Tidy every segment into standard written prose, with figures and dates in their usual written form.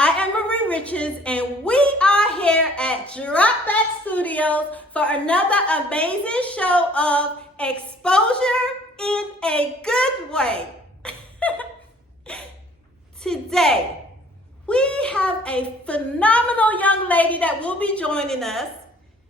I am Marie Riches, and we are here at Dropback Studios for another amazing show of exposure in a good way. Today, we have a phenomenal young lady that will be joining us.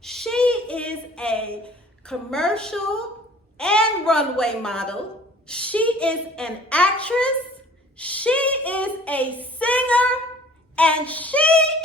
She is a commercial and runway model. She is an actress. She is a singer. And she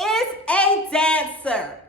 is a dancer.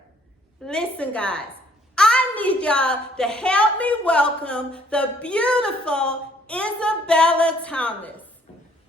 Listen, guys, I need y'all to help me welcome the beautiful Isabella Thomas.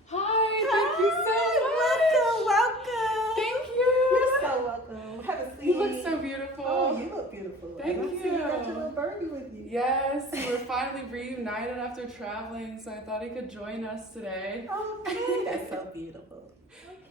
Hi, thank you so much. Welcome. Thank you. You're so welcome. Have a seat. You look so beautiful. Oh, you look beautiful. Thank I you. see you got your little birdie with you. Yes, we're finally reunited after traveling, so I thought he could join us today. Okay, that's so beautiful.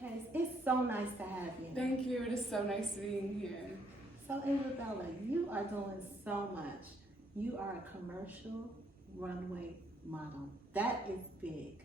Okay, it's so nice to have you. Thank you. It is so nice being here. So, Isabella, you are doing so much. You are a commercial runway model. That is big.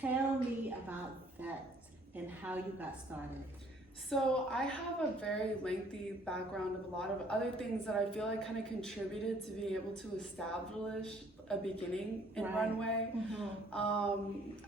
Tell me about that and how you got started. So I have a very lengthy background of a lot of other things that I feel like kind of contributed to being able to establish a beginning in runway.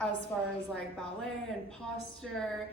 As far as like ballet and posture,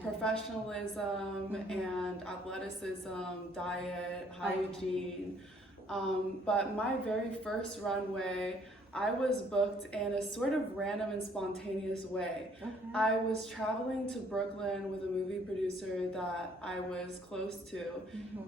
professionalism and athleticism, diet, hygiene. But my very first runway, I was booked in a sort of random and spontaneous way. I was traveling to Brooklyn with a movie producer that I was close to,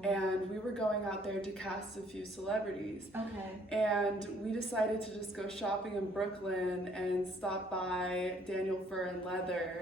and we were going out there to cast a few celebrities. And we decided to just go shopping in Brooklyn and stop by Daniel Fur and Leather.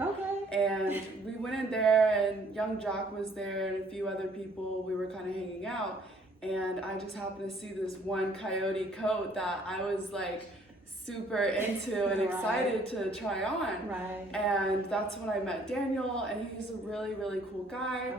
And we went in there, and Young Jock was there and a few other people. We were kind of hanging out. And I just happened to see this one coyote coat that I was like super into and excited to try on. And that's when I met Daniel, and he's a really, really cool guy.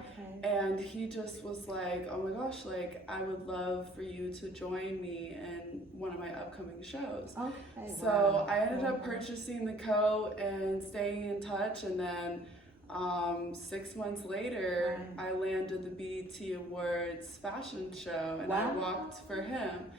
And he just was like, oh my gosh, like I would love for you to join me in one of my upcoming shows. So I ended up purchasing the coat and staying in touch, and then 6 months later, I landed the BET Awards fashion show, and I walked for him.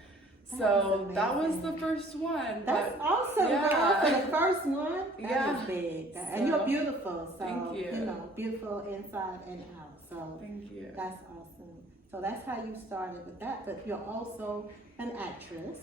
So that was the first one. That's awesome. Yeah. So the first one, that is big. And you're beautiful. So, thank you. You know, beautiful inside and out. So thank you. That's awesome. So that's how you started with that. But you're also an actress,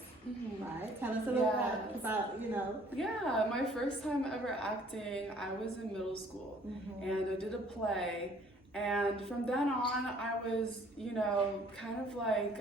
right? Tell us a little bit about, you know. Yeah, my first time ever acting, I was in middle school, and I did a play. And from then on, I was, you know, kind of like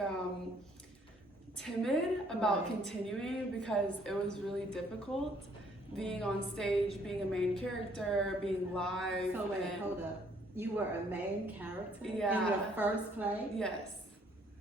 timid about continuing because it was really difficult being on stage, being a main character, being live. So wait, hold up. You were a main character in your first play? Yes.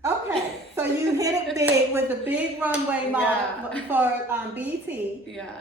Okay, so you hit it big with the big runway model for BET.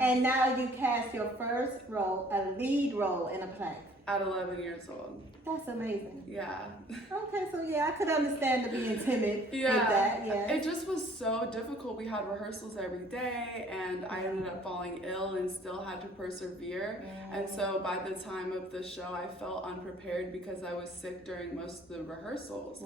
And now you cast your first role, a lead role in a play. At 11 years old. That's amazing. Yeah. Okay, so I could understand the being timid with that. It just was so difficult. We had rehearsals every day, and I ended up falling ill and still had to persevere. And so by the time of the show, I felt unprepared because I was sick during most of the rehearsals.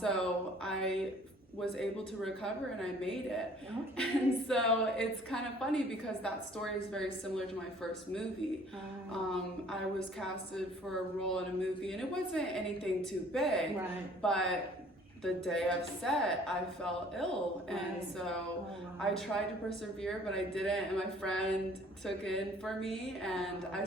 So I was able to recover, and I made it. And so it's kind of funny because that story is very similar to my first movie. I was casted for a role in a movie, and it wasn't anything too big, but the day of set, I fell ill, and so I tried to persevere, but I didn't, and my friend took in for me, and I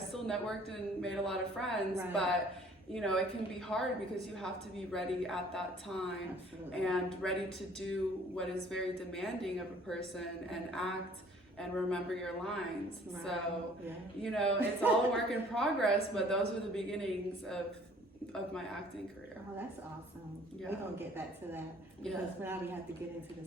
still networked and made a lot of friends, but you know, it can be hard because you have to be ready at that time and ready to do what is very demanding of a person and act and remember your lines. So, you know, it's all a work in progress, but those were the beginnings of my acting career. Oh, that's awesome. We're going to get back to that because now we have to get into the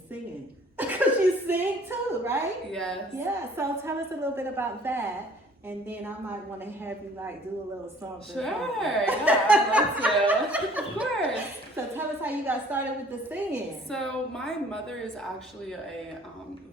singing. Because you sing too, right? Yes. Yeah, so tell us a little bit about that. And then I might want to have you like do a little something. Sure, yeah, I'd love to. Of course. So tell us how you got started with the singing. So my mother is actually a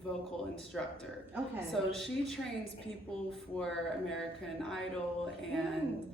vocal instructor. Okay. So she trains people for American Idol and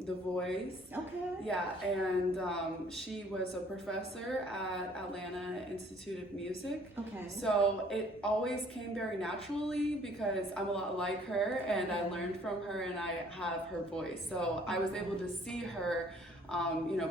The Voice. Okay. Yeah, and she was a professor at Atlanta Institute of Music. Okay. So it always came very naturally because I'm a lot like her, and I learned from her, and I have her voice. So I was able to see her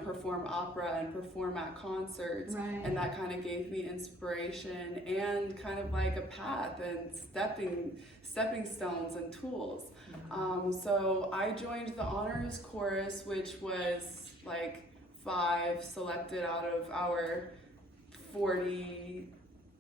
perform opera and perform at concerts, and that kind of gave me inspiration and kind of like a path and stepping stones and tools. So I joined the honors chorus, which was like 5 selected out of our 40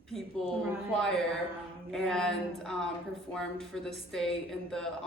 people choir, and performed for the state in the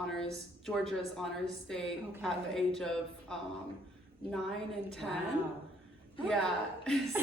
Georgia's honors state at the age of 9 and 10. Wow. Yeah.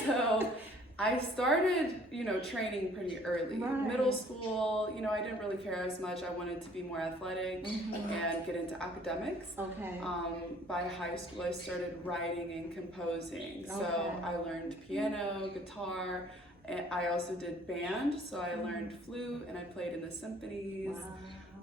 So I started, training pretty early. Middle school, I didn't really care as much. I wanted to be more athletic and get into academics. Okay. By high school, I started writing and composing. So I learned piano, guitar, and I also did band. So I learned flute, and I played in the symphonies.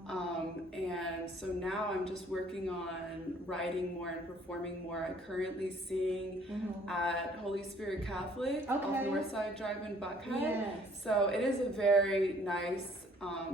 And so now I'm just working on writing more and performing more. I currently sing at Holy Spirit Catholic off Northside Drive in Buckhead. Yes. So it is a very nice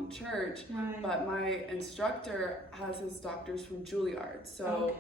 church, but my instructor has his doctors from Juilliard, so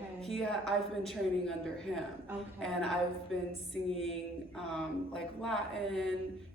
I've been training under him, and I've been singing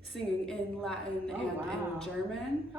singing in Latin and in German,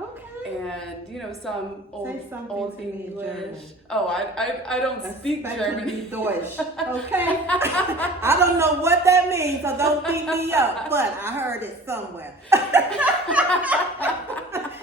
and some old English. Oh, I don't speak German. Deutsch. Okay. I don't know what that means, so don't beat me up, but I heard it somewhere.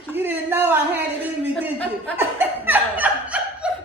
You didn't know I had it in me, did you?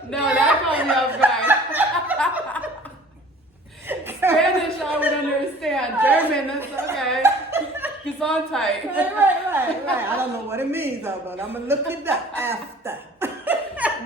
No, that caught me off guard. Spanish, I would understand. German, that's okay. Gesundheit. Right. I don't know what it means, though, but I'm going to look it up after.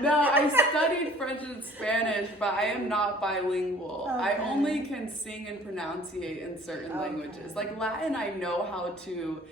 No, I studied French and Spanish, but I am not bilingual. I only can sing and pronunciate in certain languages. Like Latin, I know how to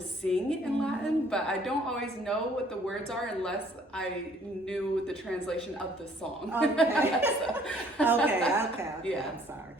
sing in Latin, but I don't always know what the words are unless I knew the translation of the song. Okay. So, Okay. Yeah. I'm sorry.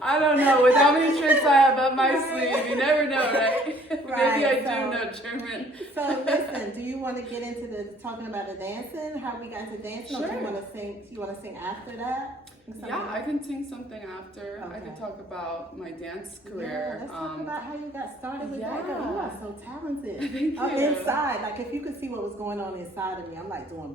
I don't know. With how many tricks I have up my sleeve, you never know, right? Maybe I do know German. So listen, do you want to get into talking about the dancing? How we got into dancing? Sure. Or do you want to sing? Do you want to sing after that? Yeah, I can sing something after. I can talk about my dance career. Yeah, let's talk about how you got started with that. Girl, you are so talented. Thank you. Inside, like if you could see what was going on inside of me, I'm like doing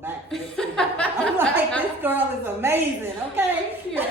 backflips. I'm like, this girl is amazing. Okay. Thank you.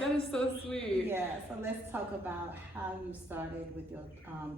That is so sweet. Yeah. So let's talk about how you started with your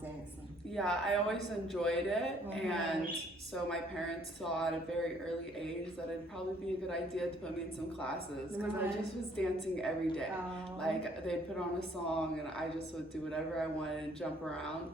dancing. Yeah, I always enjoyed it, and so my parents saw at a very early age that it'd probably be a good idea to put me in some classes because I just was dancing every day. Like they'd put on a song and I just would do whatever I wanted and jump around.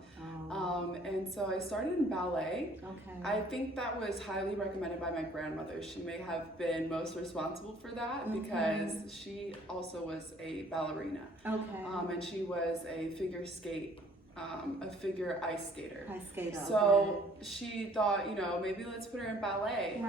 And so I started in ballet. I think that was highly recommended by my grandmother. She may have been most responsible for that because she also was a ballerina. And she was a figure ice skater. So she thought, maybe let's put her in ballet.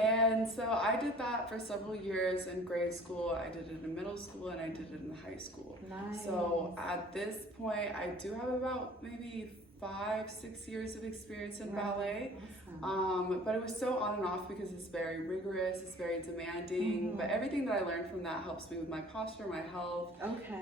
And so I did that for several years in grade school. I did it in middle school and I did it in high school. So at this point, I do have about maybe 5-6 years of experience in ballet. But it was so on and off because it's very rigorous, it's very demanding, but everything that I learned from that helps me with my posture, my health,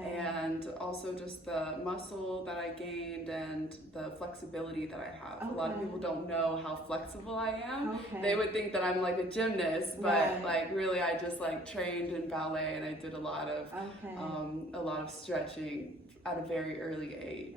and also just the muscle that I gained and the flexibility that I have. A lot of people don't know how flexible I am. They would think that I'm like a gymnast, but like really I just like trained in ballet and I did a lot of stretching at a very early age.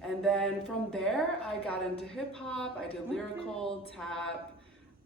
And then from there, I got into hip hop, I did lyrical, tap,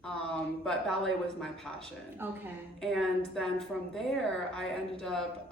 but ballet was my passion. And then from there, I ended up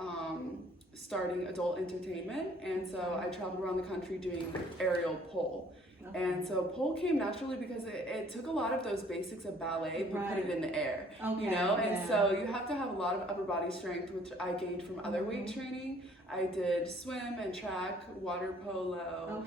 starting adult entertainment, and so I traveled around the country doing aerial pole. Okay. And so pole came naturally because it took a lot of those basics of ballet, but put it in the air, you know? And so you have to have a lot of upper body strength, which I gained from other weight training. I did swim and track, water polo,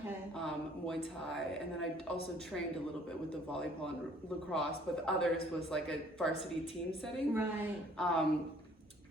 Muay Thai, and then I also trained a little bit with the volleyball and lacrosse, but the others was like a varsity team setting. Right.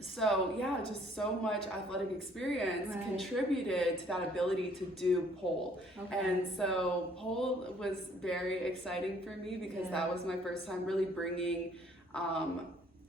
So yeah, just so much athletic experience contributed to that ability to do pole. And so pole was very exciting for me because that was my first time really bringing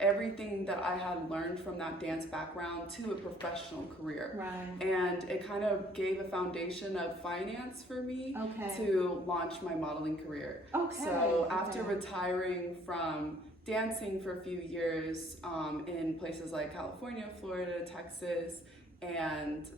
everything that I had learned from that dance background to a professional career. Right. And it kind of gave a foundation of finance for me to launch my modeling career. So after retiring from dancing for a few years in places like California, Florida, Texas, and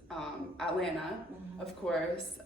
Atlanta, of course,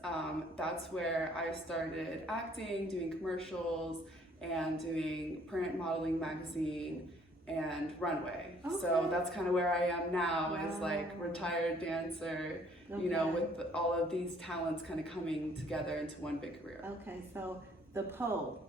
that's where I started acting, doing commercials, and doing print modeling magazine and runway. So that's kind of where I am now, is like retired dancer, you know, with all of these talents kind of coming together into one big career. Okay, so the pole,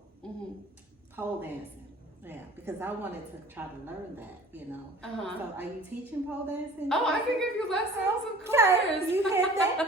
pole dancing. Yeah, because I wanted to try to learn that, you know. So are you teaching pole dancing? Oh, I can give you lessons, of course. You hit that?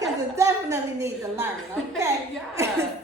Because it definitely needs to learn, okay?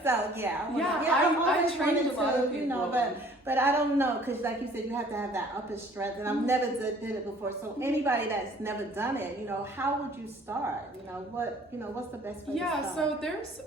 So I trained a lot of people. You know, but I don't know, because like you said, you have to have that upper strength, and I've never did it before. So anybody that's never done it, you know, how would you start? You know, what's the best way to start? So there's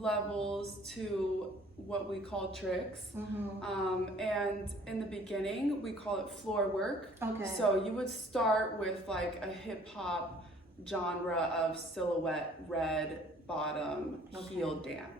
levels to what we call tricks, and in the beginning we call it floor work. So you would start with like a hip hop genre of silhouette, red bottom, heel dance.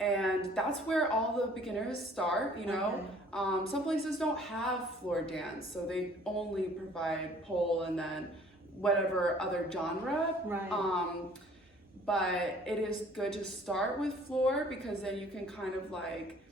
And that's where all the beginners start, you know. Some places don't have floor dance, so they only provide pole and then whatever other genre. But it is good to start with floor because then you can kind of like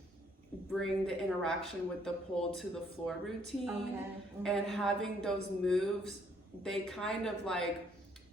bring the interaction with the pole to the floor routine. And having those moves, they kind of like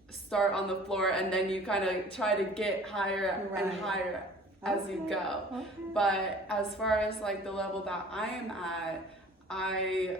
start on the floor and then you kind of try to get higher and higher as you go. But as far as like the level that I am at, I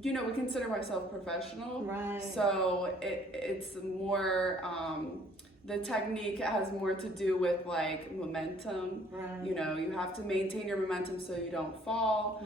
you know, we consider myself professional. So it's more the technique has more to do with like momentum. You know, you have to maintain your momentum so you don't fall.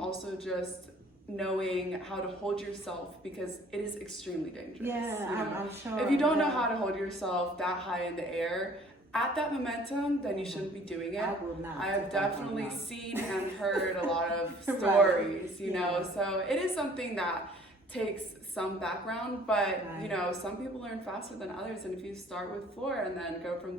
Also just knowing how to hold yourself because it is extremely dangerous. You know? I'm sure. If you don't know how to hold yourself that high in the air at that momentum, then you shouldn't be doing it. I will not. I have definitely seen and heard a lot of stories, you know, so it is something that takes some background, but you know, some people learn faster than others, and if you start with floor and then go from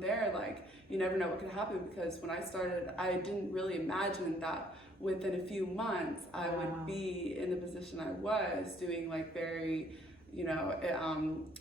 there, like, you never know what could happen, because when I started, I didn't really imagine that within a few months I would be in the position I was, doing like very, you know,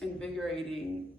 invigorating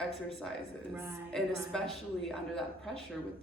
exercises, and especially under that pressure with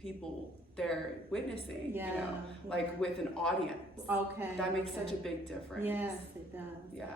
people they're witnessing, you know, like with an audience. That makes such a big difference. Yes, it does. Yeah.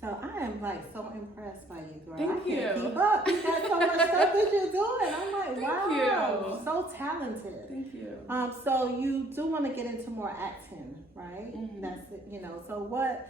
So I am like so impressed by you, girl. Thank you. I can't keep up. You got so much stuff that you're doing. I'm like, Thank wow, you. so talented. Thank you. So you do want to get into more acting, right? That's it, you know. So what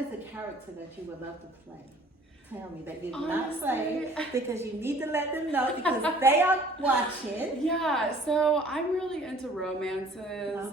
is the character that you would love to play? Tell me that you did not play, because you need to let them know, because they are watching. Yeah, so I'm really into romances.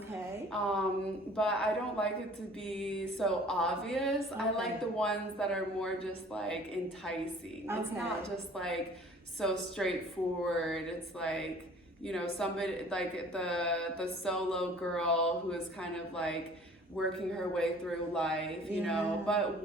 But I don't like it to be so obvious. I like the ones that are more just like enticing. It's not just like so straightforward. It's like, you know, somebody like the solo girl who is kind of like working her way through life, you know. But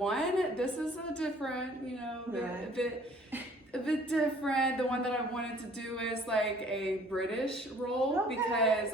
this is a different, you know, a bit different. The one that I wanted to do is like a British role, because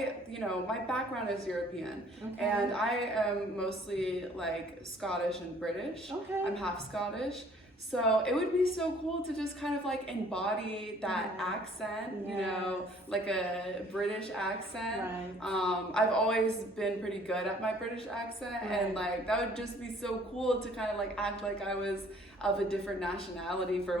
you know, my background is European, and I am mostly like Scottish and British. I'm half Scottish. So it would be so cool to just kind of like embody that accent, you know, like a British accent. I've always been pretty good at my British accent, and like that would just be so cool to kind of like act like I was of a different nationality for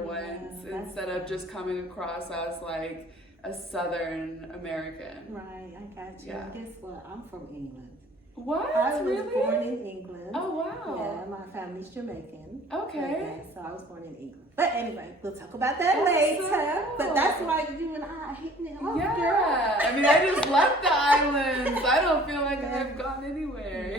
once, instead of just coming across as like a Southern American. Right, I got you. Yeah. Guess what? I'm from England. What? I was Really? born in England. Oh, wow. Yeah, my family's Jamaican. Okay. So I was born in England. But anyway, we'll talk about that That's later. so But that's why you and I hitting it off, girl. Yeah, I mean, I just left the islands. I don't feel like I've gone anywhere,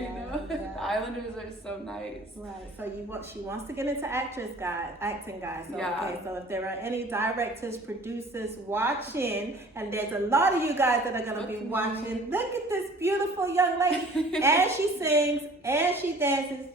you know? The islanders are so nice. Right, so she wants to get into acting, guys. So, Yeah. Okay, so if there are any directors, producers watching, and there's a lot of you guys that are going to be watching, look at this beautiful young lady. And she sings, and she dances.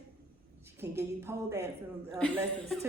She can give you pole dancing lessons too.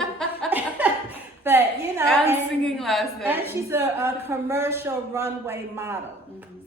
But, you know. And singing lessons. And she's a commercial runway model.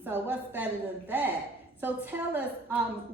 So what's better than that? So tell us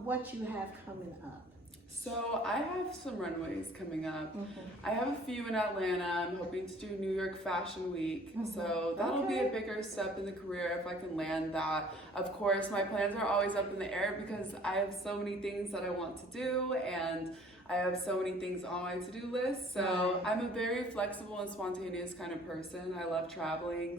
what you have coming up. So I have some runways coming up. I have a few in Atlanta. I'm hoping to do New York Fashion Week. So that'll be a bigger step in the career if I can land that. Of course, my plans are always up in the air because I have so many things that I want to do, and I have so many things on my to-do list. So I'm a very flexible and spontaneous kind of person. I love traveling.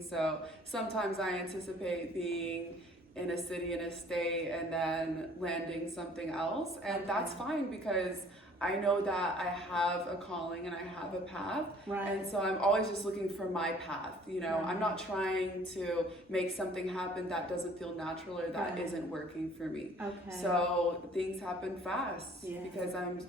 So sometimes I anticipate being in a city, in a state, and then landing something else. And that's fine because I know that I have a calling and I have a path. And so I'm always just looking for my path, you know. I'm not trying to make something happen that doesn't feel natural or that isn't working for me. So things happen fast because I'm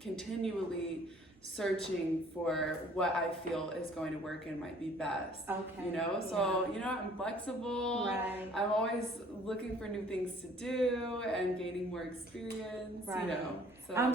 continually searching for what I feel is going to work and might be best. You know, so you know, I'm flexible. I'm always looking for new things to do and gaining more experience. You know, so I'm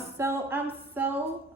so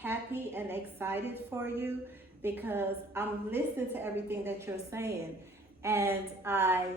happy and excited for you because I'm listening to everything that you're saying, and I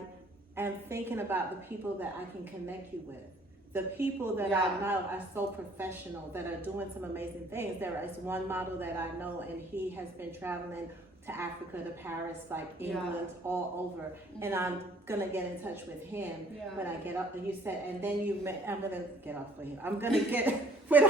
am thinking about the people that I can connect you with. The people that I know are so professional, that are doing some amazing things. There is one model that I know, and he has been traveling to Africa, to Paris, like England, all over. And I'm gonna get in touch with him when I get up. You said, and then I'm gonna get off with him. I'm gonna get when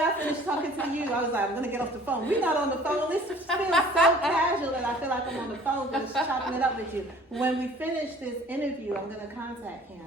I finished talking to you, I was like, I'm gonna get off the phone. We're not on the phone. This feels so casual that I feel like I'm on the phone just chopping it up with you. When we finish this interview, I'm gonna contact him.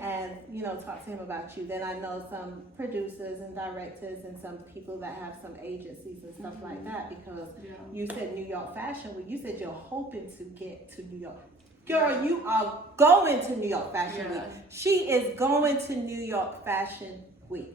And you know, talk to him about you. Then I know some producers and directors and some people that have some agencies and stuff like that, because you said New York Fashion Week. You said you're hoping to get to New York. Girl, you are going to New York Fashion Week. She is going to New York Fashion Week.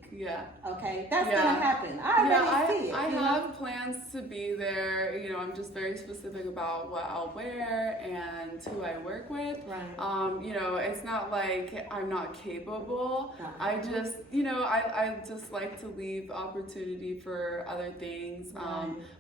Okay, that's gonna happen. I already see it. I have plans to be there. You know, I'm just very specific about what I'll wear and who I work with. You know, it's not like I'm not capable. I just, you know, I just like to leave opportunity for other things.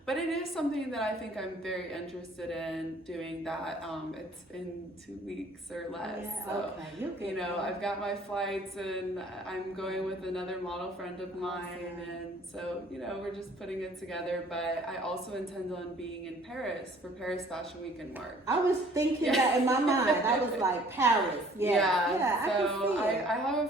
But it is something that I think I'm very interested in doing. That it's in 2 weeks or less. So you know, I've got my flights, and I'm going with another model friend of mine, and so you know, we're just putting it together. But I also intend on being in Paris for Paris Fashion Week in March. I was thinking that in my mind. I was like, Paris. So I have a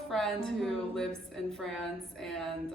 friend who lives in France, and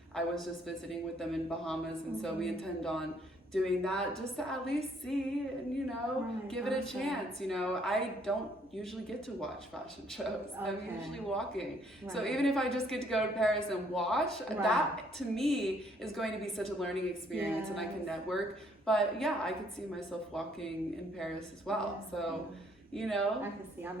I was just visiting with them in Bahamas, and so we intend on doing that just to at least see and, you know, give it a chance. You know, I don't usually get to watch fashion shows. I'm usually walking. So even if I just get to go to Paris and watch, that to me is going to be such a learning experience, and I can network. But yeah, I could see myself walking in Paris as well. So, you know. I can see. I'm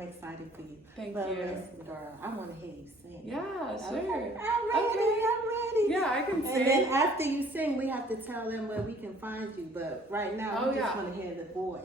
excited for you. Thank you. Listen, girl, I want to hear you sing. Yeah, sure. I'm ready. Yeah, I can sing. And then after you sing, we have to tell them where we can find you. But right now, we just want to hear the voice.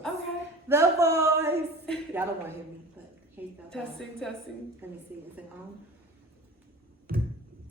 The voice. Y'all don't want to hear me, but here's the voice. Testing. Let me see. Is it on?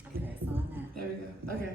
Okay, it's on now. There we go. Okay.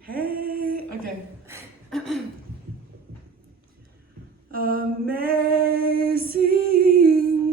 Hey. Okay. Amazing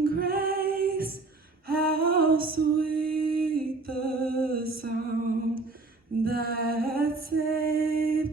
grace, how sweet the sound that saved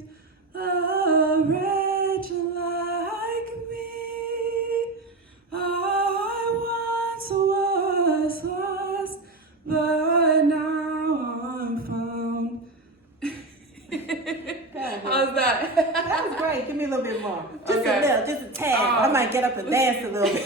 but now I'm found. How's that? That was great. Give me a little bit more. Just Okay. a little, just a tad. I might get up and dance a little bit.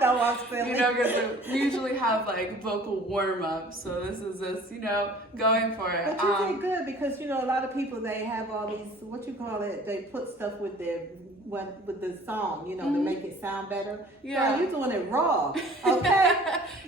No, I'm silly. You know, because we usually have like vocal warm up, so this is just, you know, going for it. But you did good because, you know, a lot of people, they have all these, what you call it, they put stuff with their, with the song, you know, to make it sound better. Yeah. So you're doing it raw, okay?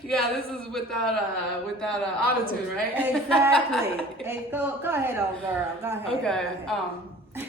Yeah, this is without autotune, right? Exactly. Hey, go ahead, old girl. Go ahead. Okay. Go ahead.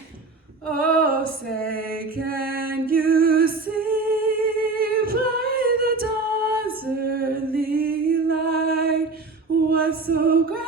Oh, say, can you see by the dawn's early light what so gladly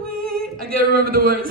we... I can't remember the words.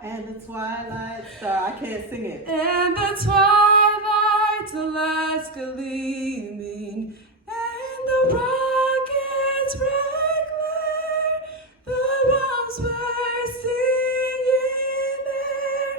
And the twilight star. I can't sing it. And the twilight's last gleaming, and the rocket's red glare, the bombs were singing there,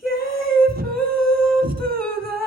gave proof through the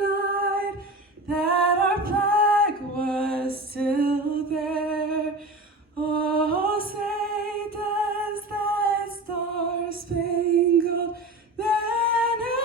night that our flag was still there. Oh, say does that star-spangled banner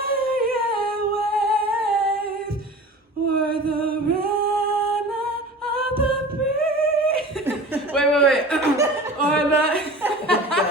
yet wave o'er the banner of the free? Wait. O'er The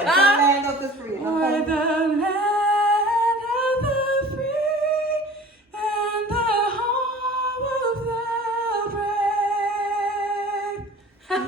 land of the free. o'er the land of the free and the home of the brave.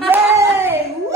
Yay! Woo!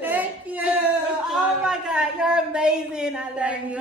Thank you. Oh my God, you're amazing. I love you. I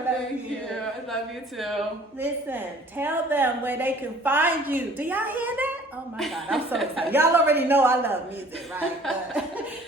love you. I love you too. Listen, tell them where they can find you. Do y'all hear that? Oh my God, I'm so excited. Y'all already know I love music, right? But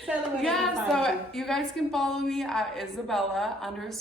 tell them where they can find So you guys can follow me at Isabella_Thomas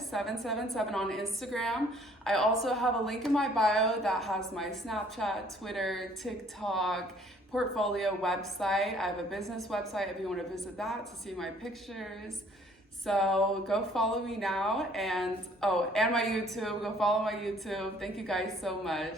777 on Instagram. I also have a link in my bio that has my Snapchat, Twitter, TikTok, portfolio website. I have a business website if you want to visit that to see my pictures. So go follow me now, and my YouTube. Go follow my YouTube. Thank you guys so much.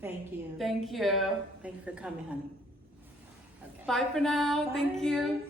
Thank you. Thank you. Thank you for coming, honey. Okay. Bye for now. Bye. Thank you.